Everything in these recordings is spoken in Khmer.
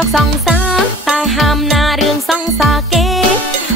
រកសង្សារតែហាមណារឿងសង្សារគេ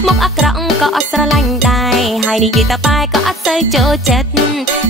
មកអាក្រក់ក៏អត់ស្រឡាញ់ដែរហើយនិយាយតែបែក៏អត់សូវចូលចិត្ត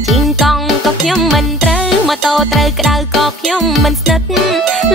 ជីងកង់ក៏ខ្ញុំមិនត្រូវម៉ូតូត្រូវក្តៅក៏ខ្ញុំមិនស្និទ្ធ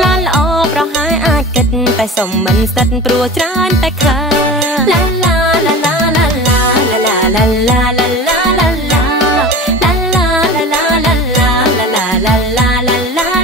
ឡានល្អប្រហែលអាចគិតតែសុំមិនស្និទ្ធព្រោះច្រើនតែខើឡាឡាឡាឡាឡាឡាឡាឡាឡាឡាឡា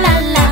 ឡាឡា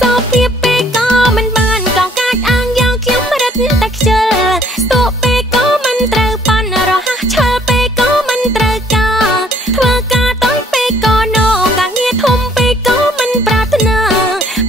សូពីពេក៏មិនបានកោកាច់អាងយ៉ាងខ្ញុំរត់តែខ្ជិលស្ទក់ពេក៏មិនត្រូវប៉ាន់រហ័សឈើពេក៏មិនត្រូវការធ្វើការតូចពេក៏ណូការងារធំពេក៏មិនប្រាថ្នា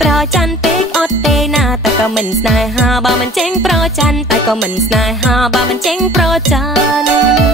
ប្រច័ណ្ឌពេកអត់ទេណាតែក៏មិនស្នេហាបើមិនចេញប្រច័ណ្ឌតែក៏មិនស្នេហាបើមិនចេញប្រច័ណ្ឌ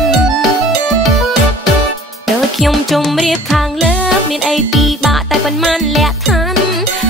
ដូចខ្ញុំជុំរៀបខាងលើមានអីពីបាក់តែប៉ុន្មានលក្ខខណ្ឌ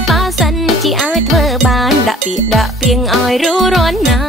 បើសិនជាអាចធ្វើបានដាក់ពាក្យដាក់ពីងឲ្យរួចរាល់ណា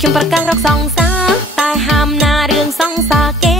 ខ្ញុំប្រកាសរកសង្សារតែហាមណារឿងសង្សារគេ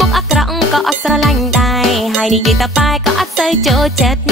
មកអាក្រក់ក៏អត់ស្រឡាញ់ដែរហើយនិយាយតែបែក៏អត់សូវចូលចិត្ត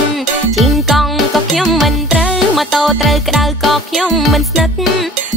ជីងកង់ក៏ខ្ញុំមិនត្រូវម៉ូតូត្រូវក្តៅក៏ខ្ញុំមិនស្និទ្ធ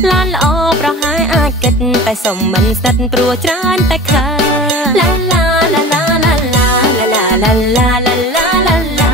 ឡានល្អប្រហែលអាចគិតតែសុំមិនស្និទ្ធព្រោះច្រើនតែខើឡាឡាឡាឡាឡាឡាឡាឡាឡាឡាឡាឡា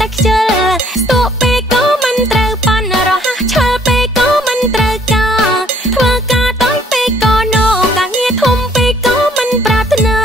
តែខ្ជិលស្ទក់ពេកក៏មិនត្រូវប៉ាន់រហ័សឈើពេកក៏មិនត្រូវការធ្វើការតូចពេកក៏ណូការងារធំពេកក៏មិនប្រាថ្នា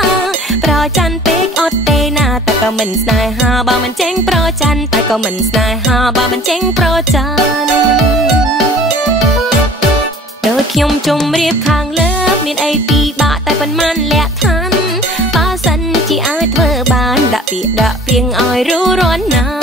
ប្រច័ណ្ឌពេកអត់ទេណាតែក៏មិនស្នេហាបើមិនចេញប្រច័ណ្ឌតែក៏មិនស្នេហាបើមិនចេញប្រច័ណ្ឌដូចខ្ញុំជុំរៀបខាងលើមានអីពីបាក់តែប៉ុន្មានលក្ខខណ្ឌបើសិនជាអាចធ្វើបានដាក់ពាក្យដាក់ពីងឲ្យរួចរាល់ណា